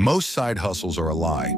Most side hustles are a lie.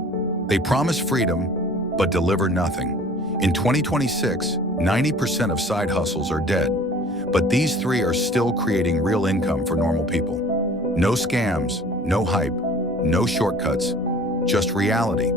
They promise freedom, but deliver nothing. In 2026, 90% of side hustles are dead, but these three are still creating real income for normal people. No scams, no hype, no shortcuts, just reality.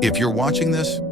If you're watching this,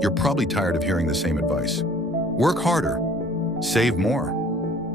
you're probably tired of hearing the same advice. Work harder, save more,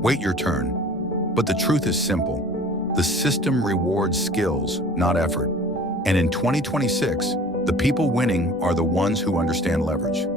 wait your turn. But the truth is simple. The system rewards skills, not effort. And in 2026, the people winning are the ones who understand leverage.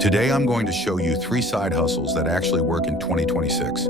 Today, I'm going to show you 3 side hustles that actually work in 2026.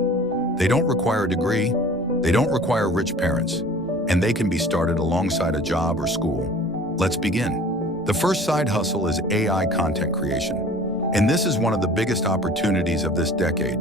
They don't require a degree, they don't require rich parents, and they can be started alongside a job or school. Let's begin. The first side hustle is AI content creation. And this is one of the biggest opportunities of this decade.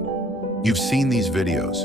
You've seen these videos.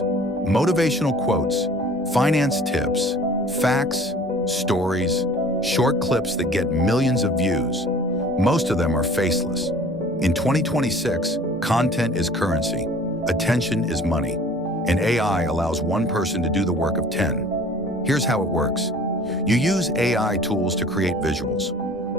Motivational quotes, finance tips, facts, stories, short clips that get millions of views. Most of them are faceless. In 2026, content is currency, attention is money, and AI allows one person to do the work of 10. Here's how it works. You use AI tools to create visuals.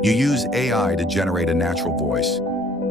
You use AI to generate a natural voice.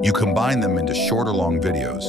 You combine them into short or long videos.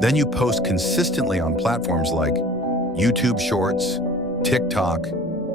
Then you post consistently on platforms like YouTube Shorts, TikTok,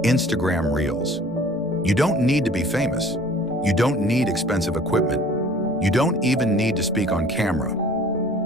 Instagram Reels. You don't need to be famous. You don't need expensive equipment. You don't even need to speak on camera.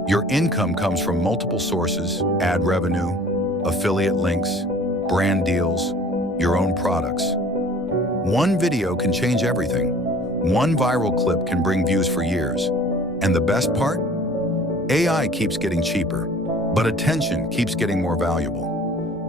Your income comes from multiple sources: ad revenue, affiliate links, brand deals, your own products. One video can change everything. One viral clip can bring views for years. And the best part? AI keeps getting cheaper, but attention keeps getting more valuable.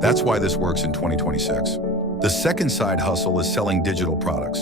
That's why this works in 2026. The second side hustle is selling digital products.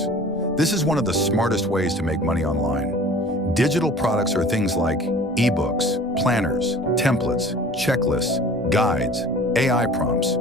This is one of the smartest ways to make money online. Digital products are things like ebooks, planners, templates, checklists, guides, AI prompts.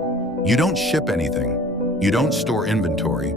You don't ship anything. You don't store inventory.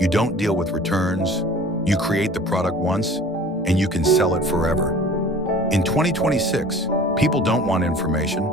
You don't deal with returns. You create the product once, and you can sell it forever. In 2026, people don't want information.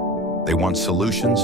They want solutions.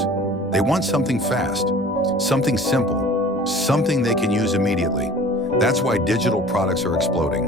They want something fast, something simple, something they can use immediately. That's why digital products are exploding.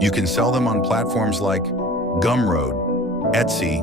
You can sell them on platforms like Gumroad, Etsy,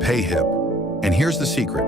Payhip. And here's the secret.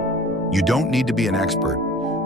You don't need to be an expert.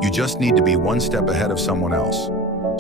You just need to be one step ahead of someone else.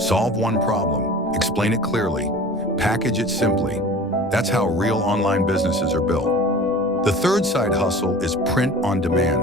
Solve one problem, explain it clearly, package it simply. That's how real online businesses are built. The third side hustle is print on demand.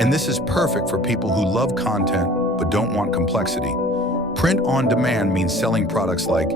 And this is perfect for people who love content but don't want complexity. Print on demand means selling products like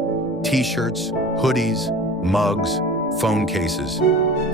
t-shirts, hoodies, mugs, phone cases.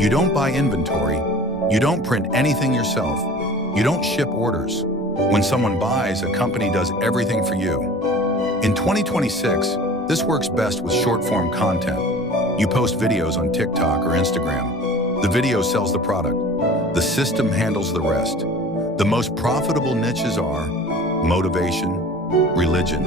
You don't buy inventory. You don't print anything yourself. You don't ship orders. When someone buys, a company does everything for you. In 2026, this works best with short-form content. You post videos on TikTok or Instagram. The video sells the product. The system handles the rest. The most profitable niches are motivation, religion,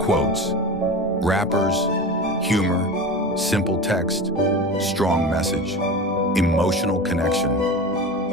quotes, rappers, humor, simple text, strong message, emotional connection.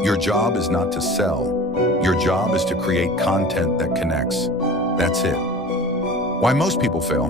Your job is not to sell. Your job is to create content that connects. That's it. Why most people fail?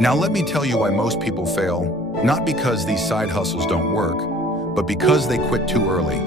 Now let me tell you why most people fail, not because these side hustles don't work, but because they quit too early.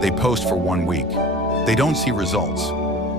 They post for 1 week. They don't see results,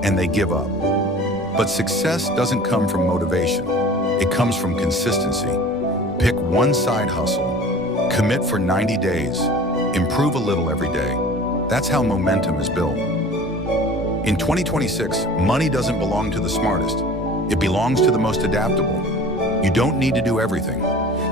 and they give up. But success doesn't come from motivation. It comes from consistency. Pick one side hustle, commit for 90 days, improve a little every day. That's how momentum is built. In 2026, money doesn't belong to the smartest. It belongs to the most adaptable. You don't need to do everything.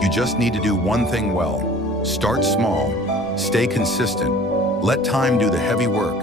You just need to do one thing well. Start small, stay consistent, let time do the heavy work.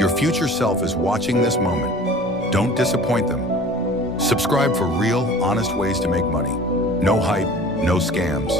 Your future self is watching this moment. Don't disappoint them. Subscribe for real, honest ways to make money. No hype, no scams.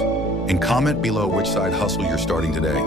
And comment below which side hustle you're starting today.